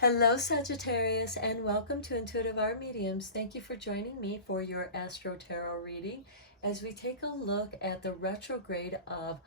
Hello, Sagittarius, and welcome to Intuitive Art Mediums. Thank you for joining me for your Astro-Tarot reading as we take a look at the retrograde of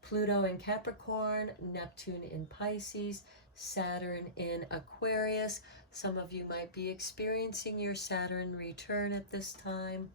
Pluto in Capricorn, Neptune in Pisces, Saturn in Aquarius. Some of you might be experiencing your Saturn return at this time.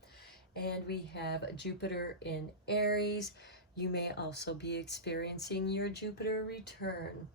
And we have Jupiter in Aries. You may also be experiencing your Jupiter return.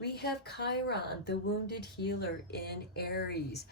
We have Chiron, the wounded healer in Aries.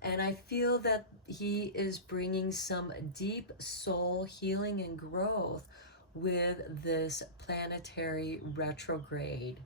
And I feel that he is bringing some deep soul healing and growth with this planetary retrograde.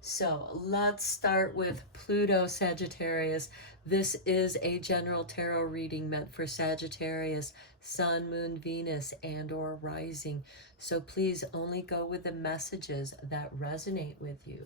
So let's start with Pluto, Sagittarius. This is a general tarot reading meant for Sagittarius, Sun, Moon, Venus, and or rising. So please only go with the messages that resonate with you.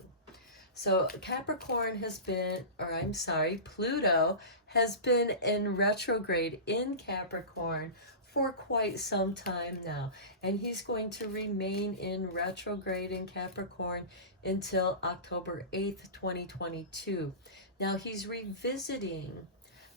So Capricorn has been, or I'm sorry, Pluto has been in retrograde in Capricorn for quite some time now. And he's going to remain in retrograde in Capricorn until October 8th, 2022. Now he's revisiting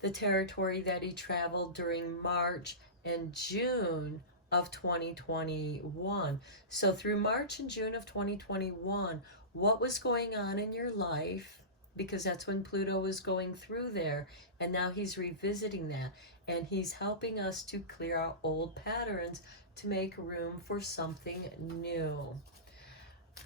the territory that he traveled during March and June of 2021. So through March and June of 2021, what was going on in your life, because that's when Pluto was going through there, and now he's revisiting that, and he's helping us to clear out old patterns to make room for something new.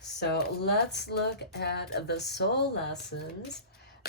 So let's look at the soul lessons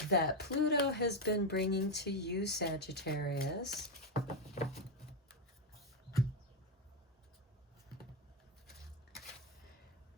that Pluto has been bringing to you, Sagittarius.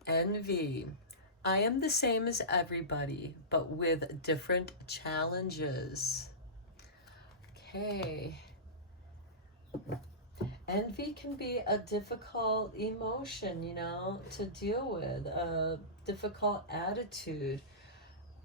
Envy. I am the same as everybody, but with different challenges. Okay. Envy can be a difficult emotion, to deal with, a difficult attitude,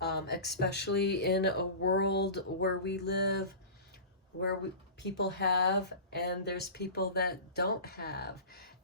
especially in a world where we live, where people have and there's people that don't have.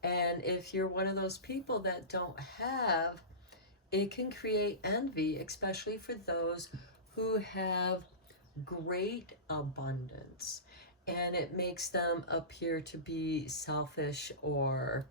And if you're one of those people that don't have, it can create envy, especially for those who have great abundance. And it makes them appear to be selfish or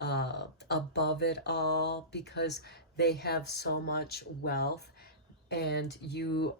above it all because they have so much wealth and you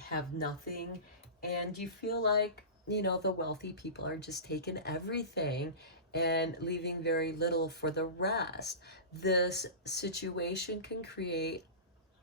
have nothing, and you feel like, the wealthy people are just taking everything and leaving very little for the rest. This situation can create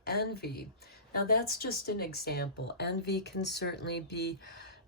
envy. Now, that's just an example. Envy can certainly be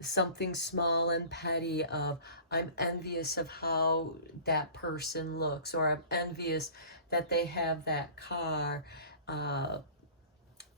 something small and petty of, I'm envious of how that person looks, or I'm envious that they have that car,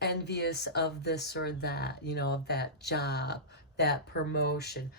envious of this or that, of that job, that promotion,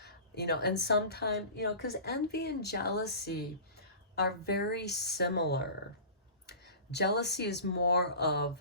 and sometimes, because envy and jealousy are very similar. Jealousy is more of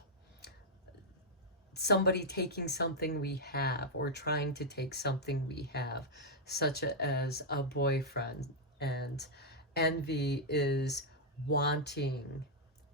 somebody taking something we have or trying to take something we have, such as a boyfriend. And envy is wanting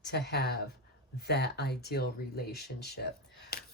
to have that ideal relationship.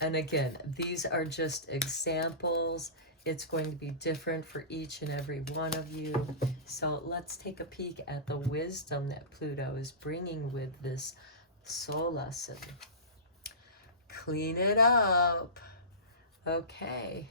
And again, these are just examples. It's going to be different for each and every one of you. So let's take a peek at the wisdom that Pluto is bringing with this soul lesson. Clean it up. Okay,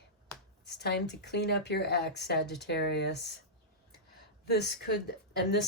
it's time to clean up your act, Sagittarius. This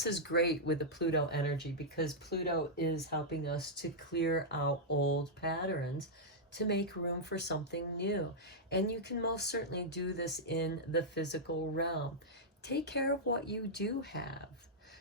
is great with the Pluto energy, because Pluto is helping us to clear out old patterns to make room for something new. And you can most certainly do this in the physical realm. Take care of what you do have.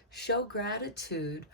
Show gratitude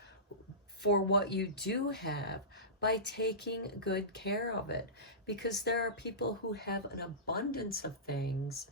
for what you do have by taking good care of it, because there are people who have an abundance of things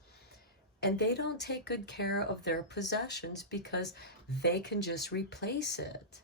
and they don't take good care of their possessions because they can just replace it.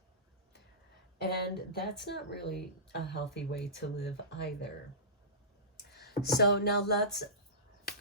And that's not really a healthy way to live either. So now let's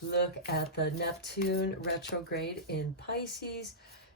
look at the Neptune retrograde in Pisces.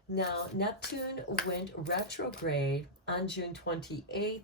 Now, Neptune went retrograde on June 28th,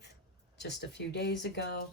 just a few days ago.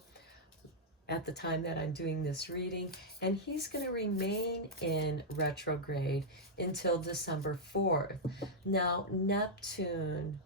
at the time that I'm doing this reading, and he's going to remain in retrograde until December 4th. Now, Neptune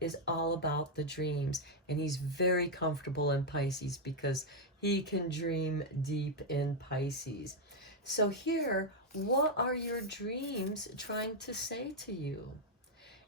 is all about the dreams, and he's very comfortable in Pisces because he can dream deep in Pisces. So here, what are your dreams trying to say to you?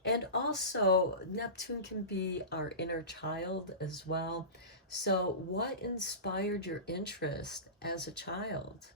And also, Neptune can be our inner child as well. So, what inspired your interest as a child?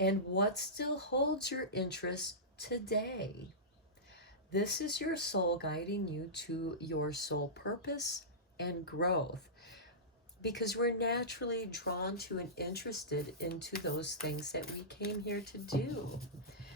And what still holds your interest today? This is your soul guiding you to your soul purpose and growth, because we're naturally drawn to and interested into those things that we came here to do.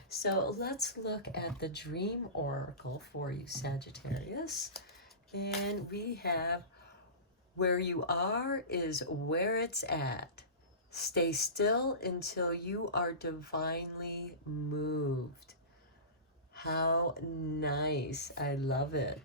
So let's look at the dream oracle for you, Sagittarius. And we have, where you are is where it's at. Stay still until you are divinely moved. How nice. I love it.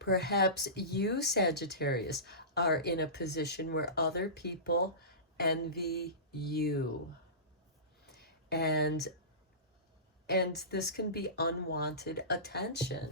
Perhaps you, Sagittarius, are in a position where other people envy you. And this can be unwanted attention.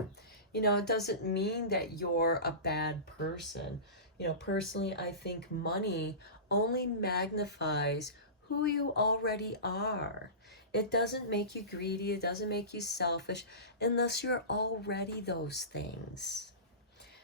You know, it doesn't mean that you're a bad person. You know, personally, I think money only magnifies who you already are. It doesn't make you greedy, it doesn't make you selfish unless you're already those things.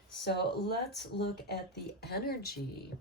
So let's look at the energy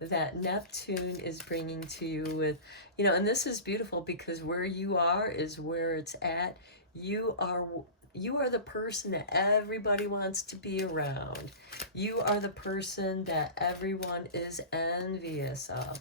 that Neptune is bringing to you with, you know, and this is beautiful because where you are is where it's at. You are the person that everybody wants to be around. You are the person that everyone is envious of.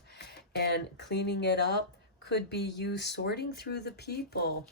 And cleaning it up could be you sorting through the people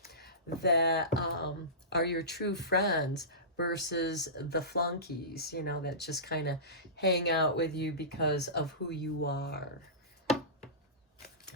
that are your true friends versus the flunkies, you know, that just kind of hang out with you because of who you are,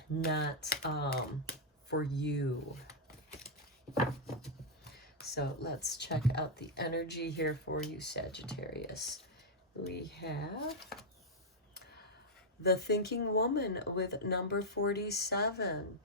not for you. So let's check out the energy here for you, Sagittarius. We have the Thinking Woman with number 47.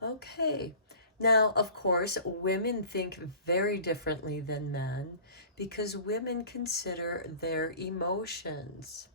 Okay. Now, of course, women think very differently than men because women consider their emotions.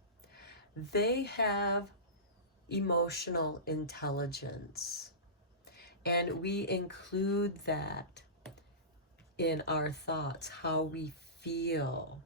They have emotional intelligence, and we include that in our thoughts, how we feel.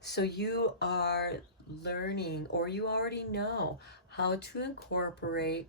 So you are learning, or you already know, how to incorporate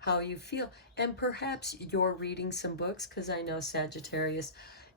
how you feel. And perhaps you're reading some books, because I know Sagittarius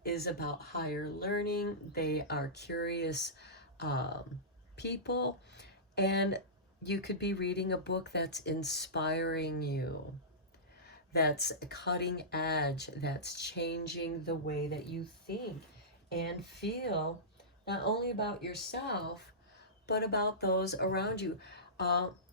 is about higher learning. They are curious people, and you could be reading a book that's inspiring you, that's cutting edge, that's changing the way that you think and feel, not only about yourself, but about those around you.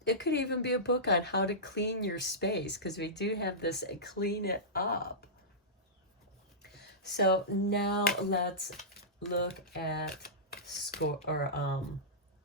It could even be a book on how to clean your space, because we do have this clean it up. So now let's look at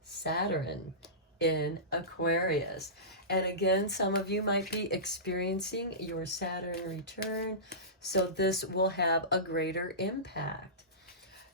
Saturn in Aquarius. And again, some of you might be experiencing your Saturn return, so this will have a greater impact.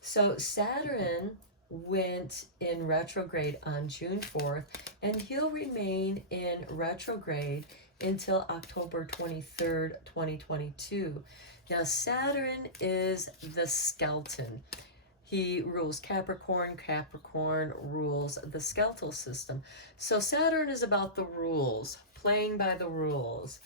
So Saturn went in retrograde on June 4th, and he'll remain in retrograde until October 23rd, 2022. Now, Saturn is the skeleton. He rules Capricorn. Capricorn rules the skeletal system. So Saturn is about the rules, playing by the rules,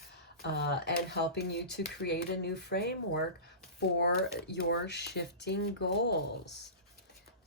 and helping you to create a new framework for your shifting goals.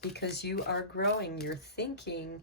Because you are growing, you're thinking,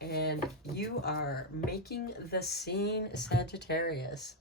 and you are making the scene, Sagittarius.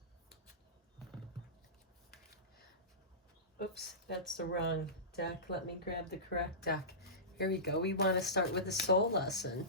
Oops, that's the wrong deck. Let me grab the correct deck. Here we go. We want to start with the soul lesson.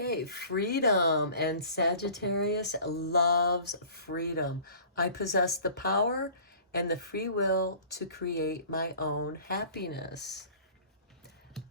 Okay, freedom. And Sagittarius loves freedom. I possess the power and the free will to create my own happiness,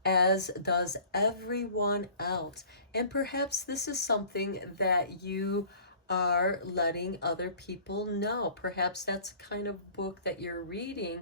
as does everyone else. And perhaps this is something that you are letting other people know. Perhaps that's the kind of book that you're reading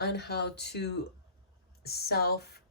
on how to self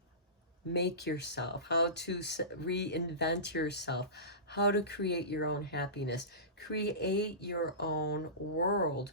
make yourself, how to reinvent yourself, how to create your own happiness, create your own world,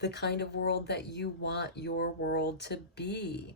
the kind of world that you want your world to be.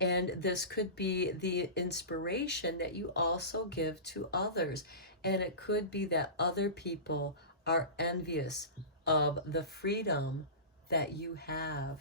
And this could be the inspiration that you also give to others. And it could be that other people are envious of the freedom that you have.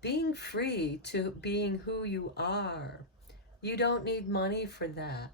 Being free to being who you are. You don't need money for that.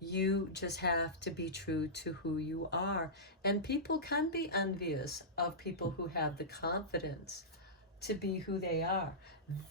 You just have to be true to who you are. And people can be envious of people who have the confidence to be who they are.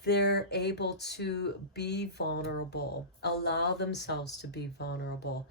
They're able to be vulnerable, allow themselves to be vulnerable.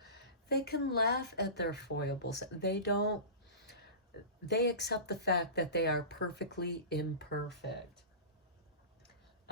They can laugh at their foibles. They accept the fact that they are perfectly imperfect.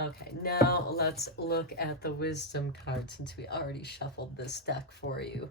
Okay, now let's look at the wisdom card since we already shuffled this deck for you.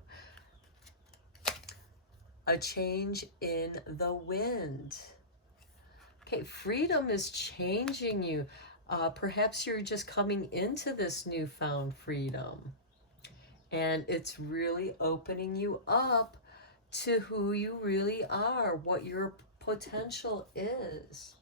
A change in the wind. Okay, freedom is changing you. Perhaps you're just coming into this newfound freedom, and it's really opening you up to who you really are, what your potential is.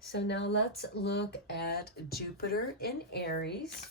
So now let's look at Jupiter in Aries.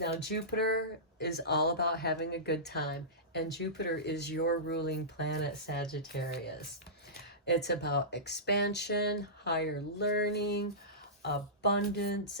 Now Jupiter is all about having a good time, and Jupiter is your ruling planet, Sagittarius. It's about expansion, higher learning, abundance,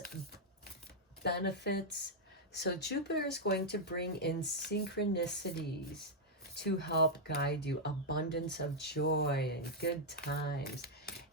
benefits. So Jupiter is going to bring in synchronicities to help guide you, abundance of joy and good times.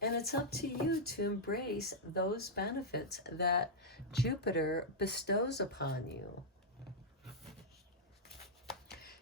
And it's up to you to embrace those benefits that Jupiter bestows upon you.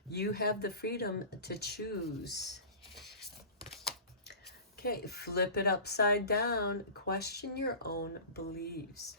You have the freedom to choose. Okay, flip it upside down. Question your own beliefs.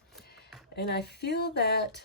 And I feel that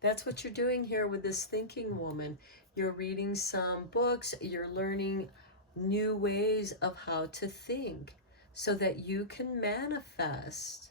that's what you're doing here with this thinking woman. You're reading some books. You're learning new ways of how to think so that you can manifest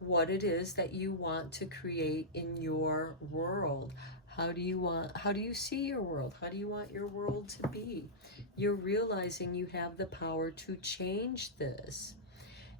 what it is that you want to create in your world. How do you see your world? How do you want your world to be? You're realizing you have the power to change this.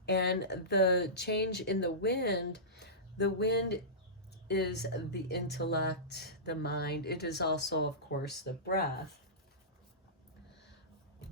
And the change in the wind is the intellect, the mind. It is also, of course, the breath.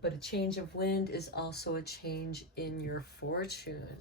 But a change of wind is also a change in your fortune.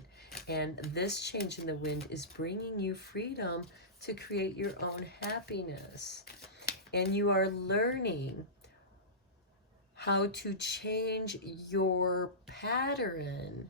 And this change in the wind is bringing you freedom to create your own happiness. And you are learning how to change your pattern,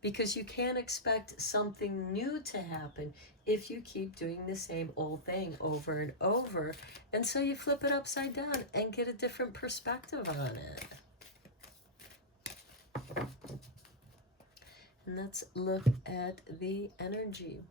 because you can't expect something new to happen if you keep doing the same old thing over and over. And so you flip it upside down and get a different perspective on it. And let's look at the energy.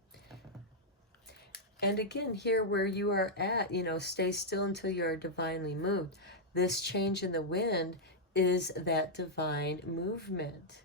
And again, here where you are at, stay still until you are divinely moved. This change in the wind is that divine movement.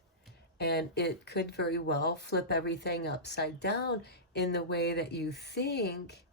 And it could very well flip everything upside down in the way that you think.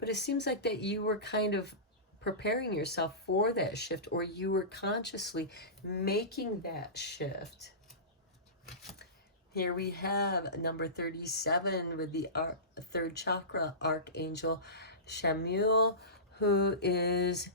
But it seems like that you were kind of preparing yourself for that shift, or you were consciously making that shift. Here we have number 37 with the third chakra archangel Shamuel, who is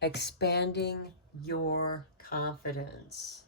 expanding your confidence.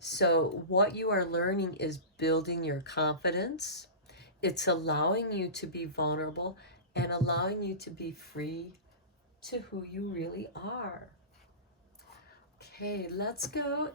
So what you are learning is building your confidence. It's allowing you to be vulnerable and allowing you to be free to who you really are. Okay, let's go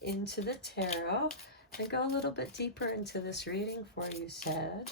into the tarot and go a little bit deeper into this reading for you, Sag.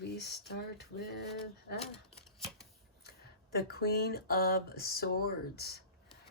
we start with the Queen of Swords.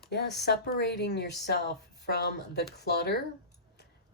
Yeah, separating yourself from the clutter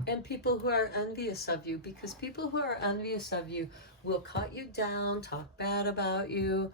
and people who are envious of you, because people who are envious of you will cut you down, talk bad about you,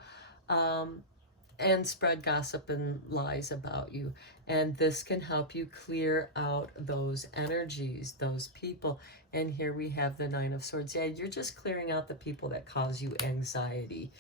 and spread gossip and lies about you. And this can help you clear out those energies, those people. And here we have the Nine of Swords. Yeah, you're just clearing out the people that cause you anxiety.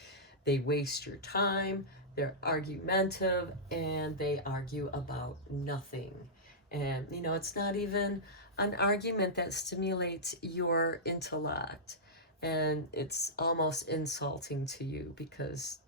They waste your time, they're argumentative, and they argue about nothing. And, you know, it's not even an argument that stimulates your intellect. And it's almost insulting to you because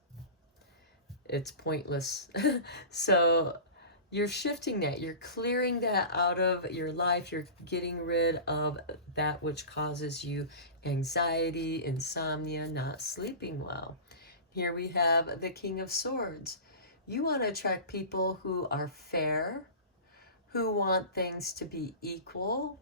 it's pointless. So you're shifting that, you're clearing that out of your life, you're getting rid of that which causes you anxiety, insomnia, not sleeping well. Here we have the King of Swords. You want to attract people who are fair, who want things to be equal,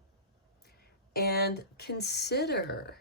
and consider.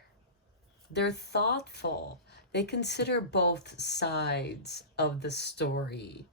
They're thoughtful. They consider both sides of the story.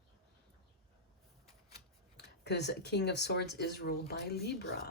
Because King of Swords is ruled by Libra.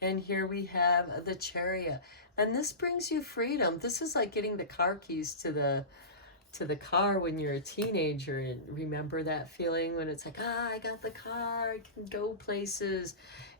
And here we have the Chariot. And this brings you freedom. This is like getting the car keys to the car when you're a teenager, and remember that feeling when it's like, I got the car, I can go places,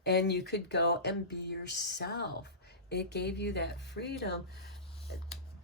and you could go and be yourself. It gave you that freedom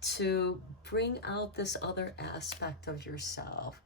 to bring out this other aspect of yourself.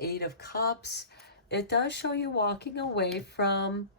Eight of Cups, it does show you walking away from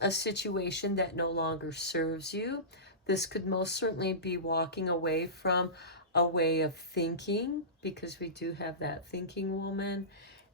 a situation that no longer serves you. This could most certainly be walking away from a way of thinking, because we do have that thinking woman,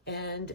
and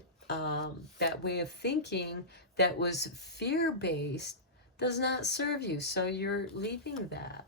that way of thinking that was fear-based does not serve you, so you're leaving that.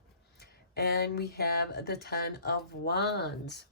And we have the Ten of Wands,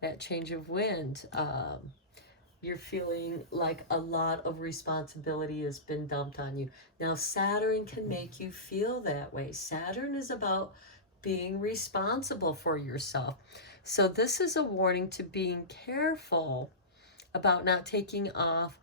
that change of wind. You're feeling like a lot of responsibility has been dumped on you. Now, Saturn can make you feel that way. Saturn is about being responsible for yourself. So this is a warning to being careful about not taking off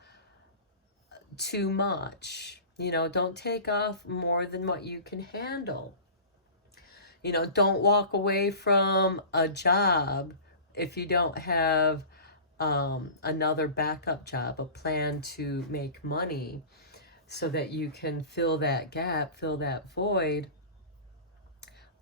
too much. You know, don't take off more than what you can handle. You know, don't walk away from a job if you don't have another backup job, a plan to make money so that you can fill that gap, fill that void,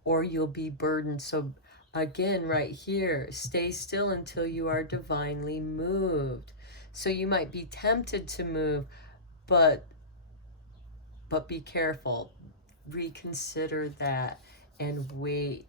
or you'll be burdened. So again, right here, stay still until you are divinely moved. So you might be tempted to move, but be careful. Reconsider that and wait,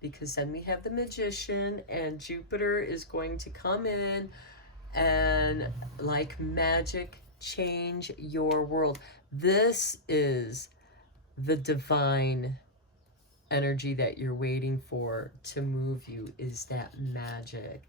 because then we have the Magician, and Jupiter is going to come in and, like magic, change your world. This is the divine energy that you're waiting for to move you, is that magic,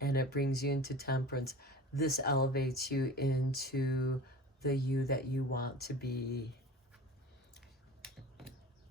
and it brings you into Temperance. This elevates you into the you that you want to be.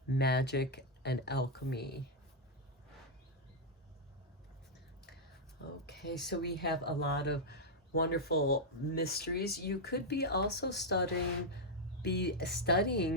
Magic and alchemy. Okay, so we have a lot of wonderful mysteries. You could be also studying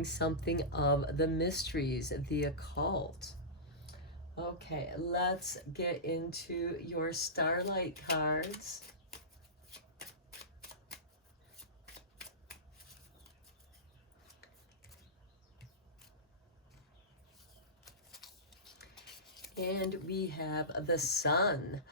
something of the mysteries, the occult. Okay, let's get into your Starlight cards. And we have the Sun.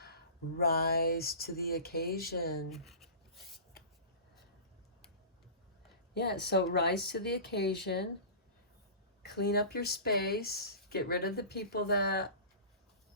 Rise to the occasion. Yeah, so rise to the occasion. Clean up your space. Get rid of the people that,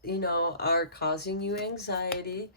you know, are causing you anxiety.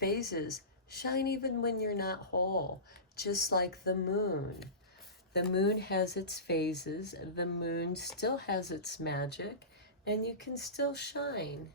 Phases. Shine even when you're not whole. Just like the moon. The moon has its phases. The moon still has its magic. And you can still shine.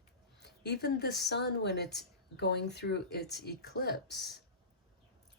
Even the sun, when it's going through its eclipse,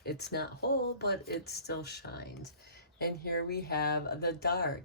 it's not whole, but it still shines. And here we have the dark.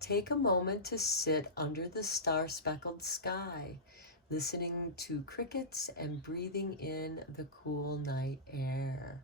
Take a moment to sit under the star-speckled sky. listening to crickets and breathing in the cool night air.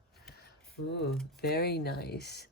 Ooh, very nice.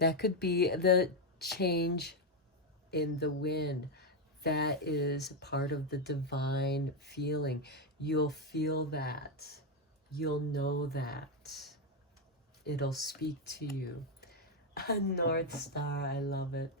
That could be the change in the wind. That is part of the divine feeling. You'll feel that. You'll know that. It'll speak to you. A North Star, I love it.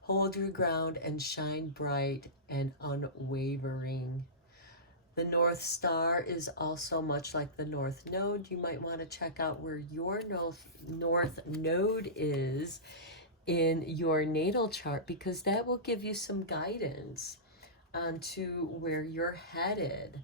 Hold your ground and shine bright and unwavering. The North Star is also much like the North Node. You might want to check out where your North Node is in your natal chart, because that will give you some guidance onto where you're headed,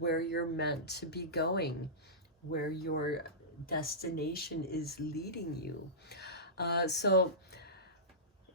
where you're meant to be going, where your destination is leading you. So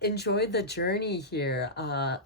enjoy the journey here,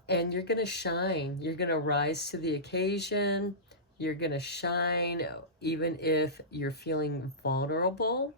and you're gonna shine. You're gonna rise to the occasion. You're gonna shine even if you're feeling vulnerable,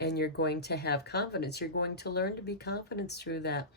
and you're going to have confidence. You're going to learn to be confident through that.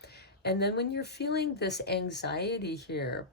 And then when you're feeling this anxiety here,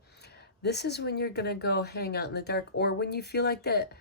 this is when you're gonna go hang out in the dark, or when you feel like that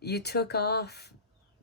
you took off,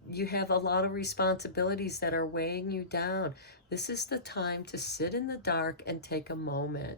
you have a lot of responsibilities that are weighing you down. This is the time to sit in the dark and take a moment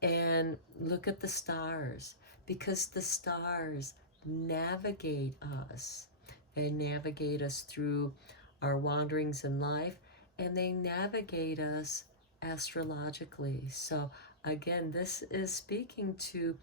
and look at the stars, because the stars navigate us. They navigate us through our wanderings in life, and they navigate us astrologically. So again, this is speaking to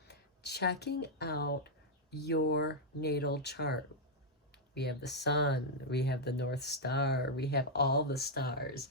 checking out your natal chart. We have the sun, we have the North Star, we have all the stars.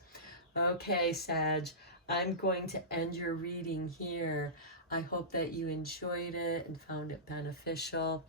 Okay, Sag, I'm going to end your reading here. I hope that you enjoyed it and found it beneficial.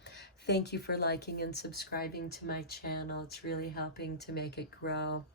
Thank you for liking and subscribing to my channel. It's really helping to make it grow.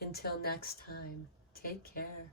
Until next time, take care.